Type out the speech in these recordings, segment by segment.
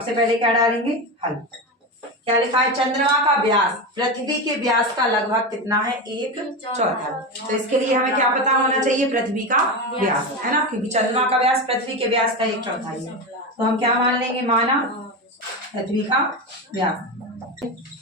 सबसे पहले क्या डालेंगे, हल। क्या लिखा है, चंद्रमा का व्यास पृथ्वी के व्यास का लगभग कितना है, 1/4। तो इसके लिए हमें क्या पता होना चाहिए, पृथ्वी का व्यास, है ना, क्योंकि चंद्रमा का व्यास पृथ्वी के व्यास का 1/4 है। तो हम क्या मान लेंगे, माना पृथ्वी का व्यास,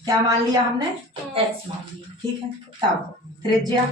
क्या मान लिया हमने, x मान लिया, ठीक है। तब त्रिज्या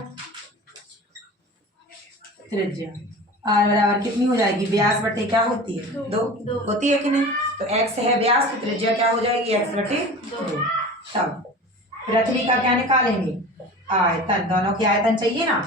r बराबर कितनी हो जाएगी, व्यास बटे क्या होती है, 2 होती है कि नहीं। तो x है व्यास, तो त्रिज्या क्या हो जाएगी, x बटे 2। तब पृथ्वी का क्या निकालेंगे, आयतन, दोनों की आयतन चाहिए ना।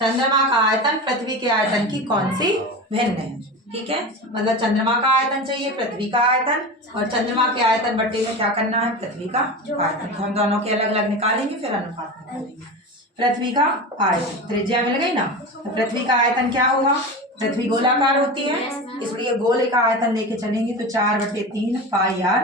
चंद्रमा का आयतन पृथ्वी के आयतन की कौन सी भिन्न है, ठीक है। मतलब चंद्रमा का आयतन चाहिए, पृथ्वी का आयतन, और चंद्रमा के आयतन बटे में क्या करना है, पृथ्वी का आयतन। तो हम दोनों के अलग अलग निकालेंगे, फिर अनुपात निकालेंगे। पृथ्वी का आयतन, त्रिज्या मिल गई ना। तो पृथ्वी का आयतन क्या होगा, पृथ्वी गोलाकार होती है, इसलिए गोले का आयतन लेके चलेंगे, तो 4/3 पाई r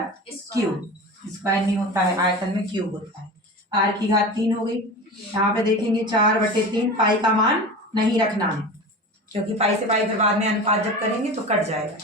क्यूब, स्क्वायर नहीं होता है, आयतन में क्यूब होता है, r की घात 3 हो गई। यहाँ पे देखेंगे 4/3, पाई का मान नहीं रखना है, क्योंकि पाई से पाई फिर बाद में अनुपात जब करेंगे तो कट जाएगा।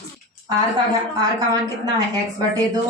r का मान कितना है, x/2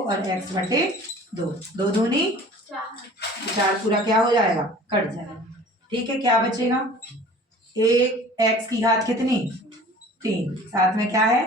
और x/2, 2 दूनी 4, पूरा क्या हो जाएगा, कट जाएगा, ठीक है। क्या बचेगा, एक x की घात कितनी, 3, साथ में क्या है,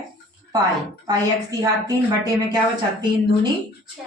पाई x की घात 3 बटे में क्या बचा, 3 दूनी 6,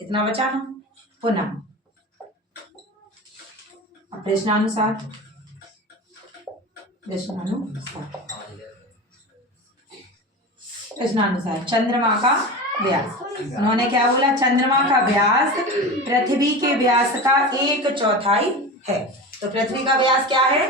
इतना बचा ना। पुनः प्रश्नानुसार चंद्रमा का व्यास, उन्होंने क्या बोला, चंद्रमा का व्यास पृथ्वी के व्यास का 1/4 है। तो पृथ्वी का व्यास क्या है,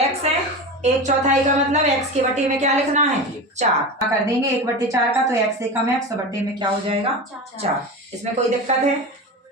x है, 1/4 का मतलब x के बटे में क्या लिखना है, 4 कर देंगे, 1/4 का, तो x से कम x, तो बटे में क्या हो जाएगा, 4। इसमें कोई दिक्कत है,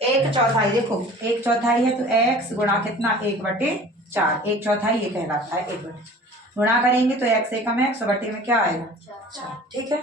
1/4 देखो, 1/4 है, तो x गुणा कितना, 1/4, 1/4 ये कहलाता है, 1/4 गुणा करेंगे तो x से कम x, बटे में क्या आएगा, 4, ठीक है।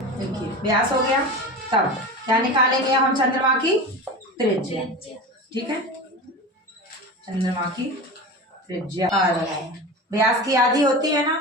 देखिए व्यास हो गया। तब क्या निकालेंगे हम, चंद्रमा की त्रिज्या, ठीक है, चंद्रमा की त्रिज्या व्यास की आधी होती है ना,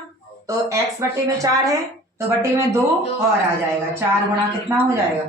तो x बटे में 4 है, तो बटे में 2 और आ जाएगा, 4 गुणा कितना हो जाएगा,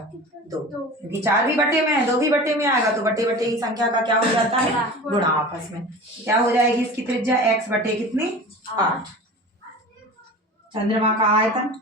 2, क्योंकि 4 भी बटे में है, 2 भी बटे में आएगा, तो बटे बटे की संख्या का क्या हो जाता है, गुणा आपस में। क्या हो जाएगी इसकी त्रिज्या, x बटे कितनी, 8। चंद्रमा का आयतन,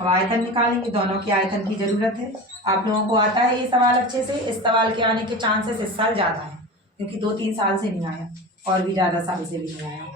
अब आयतन निकालेंगे, दोनों की आयतन की जरूरत है। आप लोगों को आता है ये सवाल अच्छे से, इस सवाल के आने के चांसेस इस साल ज्यादा है, क्योंकि 2-3 साल से नहीं आया, और भी ज्यादा साल से भी नहीं आया।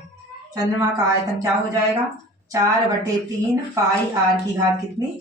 चंद्रमा का आयतन क्या हो जाएगा, 4/3 पाई r की घात कितनी,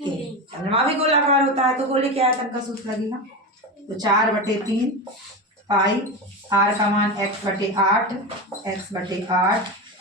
3। चंद्रमा भी गोलाकार होता है, तो गोले के आयतन का सूत्र लगेगा, तो 4/3 पाई, r का मान x/8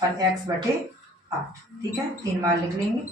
और x/8, ठीक है, 3 बार लिख लेंगे,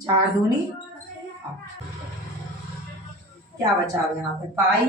4 दूनी 8। क्या बचा अब यहाँ पे, पाई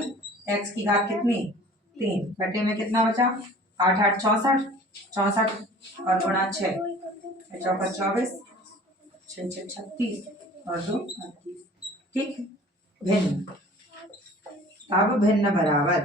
x की घात कितनी, 3 बटे में कितना बचा, 8 8 64 और गुणा 6 चौका 24, 6 6 36 और 2 38, ठीक है। भिन्न, अब भिन्न बराबर,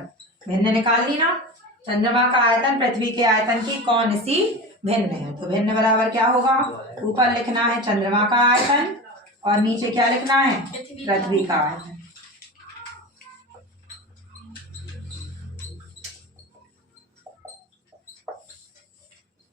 भिन्न निकाल ली ना। चंद्रमा का आयतन पृथ्वी के आयतन की कौन सी भिन्न है, तो भिन्न बराबर क्या होगा, ऊपर लिखना है चंद्रमा का आयतन और नीचे क्या लिखना है, पृथ्वी का आयतन।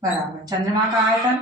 बराबर चंद्रमा का आयतन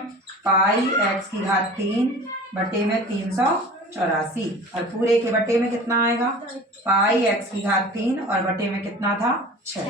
पाई x की घात 3 बटे में 384, और पूरे के बटे में कितना आएगा, पाई x की घात 3 और बटे में कितना था, 6,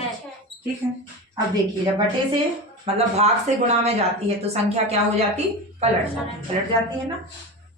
ठीक है। अब देखिए जब बटे से मतलब भाग से गुणा में जाती है, तो संख्या क्या हो जाती, पलट जाती है ना।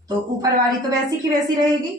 तो ऊपर वाली तो वैसी की वैसी रहेगी,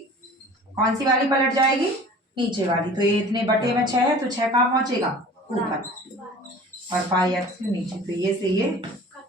कौन सी वाली पलट जाएगी, नीचे वाली। तो ये इतने बटे में 6 है, तो 6 कहाँ पहुंचेगा, ऊपर, और पाई x नीचे, तो ये से ये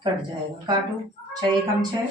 कट जाएगा, काटो, 6 एकम 6,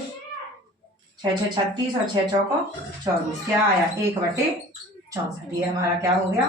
6 6 36 और 6 चौको 24, क्या आया, 1/64। ये हमारा क्या हो गया,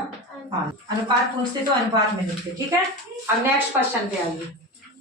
अनुपात पूछते तो अनुपात में लिखते, ठीक है। अब नेक्स्ट क्वेश्चन पे आइए,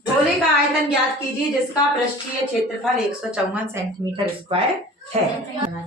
गोले का आयतन ज्ञात कीजिए जिसका पृष्ठीय क्षेत्रफल 154 सेंटीमीटर स्क्वायर है।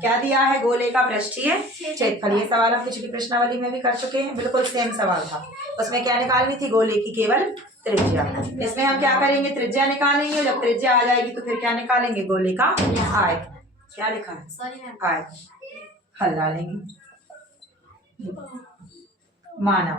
क्या दिया है, गोले का पृष्ठीय क्षेत्रफल। ये सवाल हम पिछली प्रश्नावली में भी कर चुके हैं, बिल्कुल सेम सवाल था। उसमें क्या निकालनी थी, गोले की केवल त्रिज्या। इसमें हम क्या करेंगे, त्रिज्या निकालेंगे, जब त्रिज्या आ जाएगी तो फिर क्या निकालेंगे, गोले का आयतन। क्या लिखा है? Sorry ma'am. आय, हल डालेंगे। माना,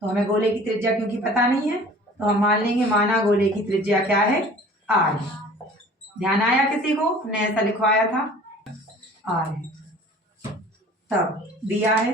तो हमें गोले की त्रिज्या क्योंकि पता नहीं है तो हम मान लेंगे माना गोले की त्रिज्या क्या है? आर। ध्यान आया किसी को? हमने ऐसा लिखवाया था, आर है। तब दिया है,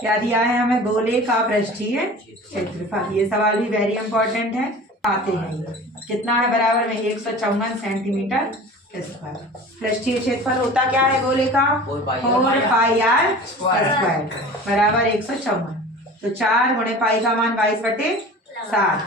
क्या दिया है हमें? गोले का पृष्ठीय क्षेत्रफल। ये सवाल भी वेरी इंपॉर्टेंट है, आते हैं ये। कितना है? बराबर में 154 सेंटीमीटर स्क्वायर। पृष्ठीय क्षेत्रफल होता क्या है गोले का? 4 पाई आर स्क्वायर बराबर 154। तो 4 गुणे पाई का मान 22/7,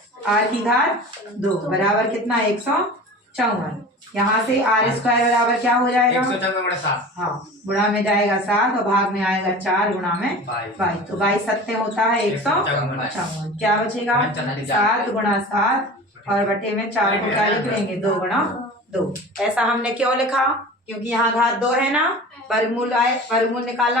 आर की घात 2 बराबर कितना? 154। यहाँ से आर स्क्वायर बराबर क्या हो जाएगा? 154/7। हाँ, गुणा में जाएगा 7 और भाग में आएगा 4 गुणा में 22। तो 22 सत्ते होता है 154। क्या बचेगा? 7 गुणा 7 और बटे में 4 को क्या लिख लेंगे? 2 गुणा 2। ऐसा हमने क्यों लिखा? क्योंकि यहाँ घात 2 है ना, वर्गमूल आए, वर्गमूल निकालना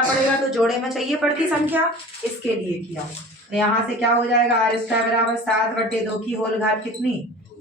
पड़ेगा तो जोड़े में चाहिए पड़ती संख्या, इसके लिए किया। तो यहाँ से क्या हो जाएगा? आर स्क्वायर बराबर 7/2 की होल घात कितनी?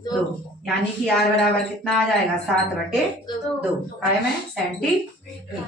2। यानी कि आर बराबर कितना आ जाएगा? 7/2 आए में सेंटीमीटर।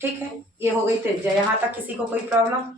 ठीक है, ये हो गई त्रिज्या। यहाँ तक किसी को कोई प्रॉब्लम?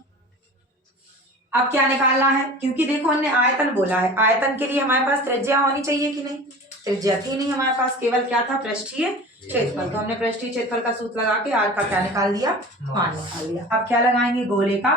अब क्या निकालना है? क्योंकि देखो हमने आयतन बोला है, आयतन के लिए हमारे पास त्रिज्या होनी चाहिए कि नहीं? त्रिज्या थी नहीं हमारे पास, केवल क्या था? पृष्ठीय क्षेत्रफल। तो हमने पृष्ठीय क्षेत्रफल का सूत्र लगा के आर का क्या निकाल दिया? मान निकाल दिया। अब क्या लगाएंगे? गोले का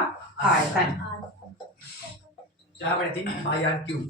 आयतन।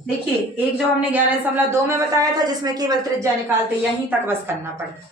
देखिए, एक जो हमने 11.2 में बताया था जिसमें केवल त्रिज्या निकालते, यहीं तक बस करना पड़ता।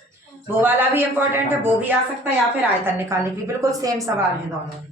वो वाला भी इम्पोर्टेंट है, वो भी आ सकता है, या फिर आयतन निकालने के लिए बिल्कुल सेम सवाल है दोनों।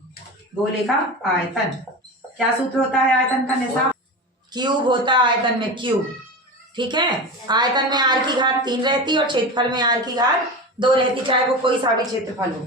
गोले का आयतन, क्या सूत्र होता है आयतन का? निशा, क्यूब होता है आयतन में, क्यूब। ठीक है, आयतन में आर की घात 3 रहती और क्षेत्रफल में आर की घात 2 रहती, चाहे वो कोई सा भी क्षेत्रफल हो।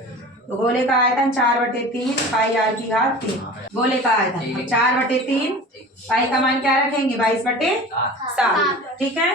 तो गोले का आयतन 4/3 पाई आर की घात 3। गोले का आयतन 4/3 पाई का मान क्या रखेंगे? 22/7। ठीक है,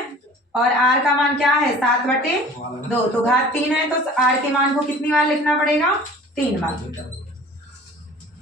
और आर का मान क्या है? 7/2। तो घात 3 है तो आर के मान को कितनी बार लिखना पड़ेगा? 3 बार।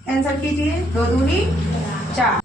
आंसर कीजिए, 2 दूनी 4,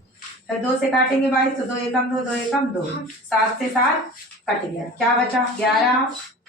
फिर 2 से काटेंगे 22 तो 2 एकम 2, 2 एकम 2, 7 से 7 कट गया। क्या बचा? 11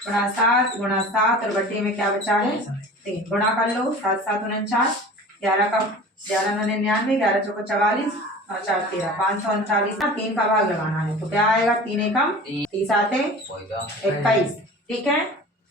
गुणा 7 गुणा 7 और बटे में क्या बचा है? 3। गुणा कर लो, 7 7 49, 11 का 11 9 99, 11 चौको 44 और 4 13, 539। 3 का भाग लगाना है तो क्या आएगा? 3 एकम 30 आते 21। ठीक है,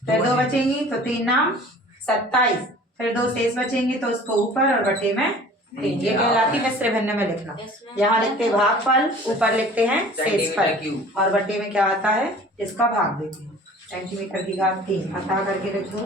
फिर 2 बचेंगी तो 3 नाम 27, फिर 2 शेष बचेंगे तो उसको ऊपर और बटे में 3। ये कहलाती मिश्र भिन्न में लिखना। यहाँ लिखते भागफल, ऊपर लिखते हैं शेषफल और बटे में क्या आता है? इसका भाग देते हैं। सेंटीमीटर की घात 3 अतः करके लिखो।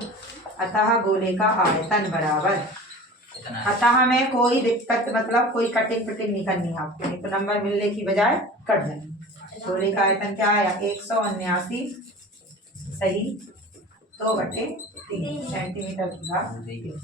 अतः गोले का आयतन बराबर, अतः में कोई दिक्कत मतलब कोई कटिंग पिटिंग नहीं करनी है आपको, नहीं तो नंबर मिलने की बजाय कट जाएंगे। गोले का आयतन क्या आया? 179 सही 2/3 सेंटीमीटर की घात 3।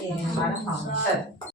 ये है हमारा आंसर।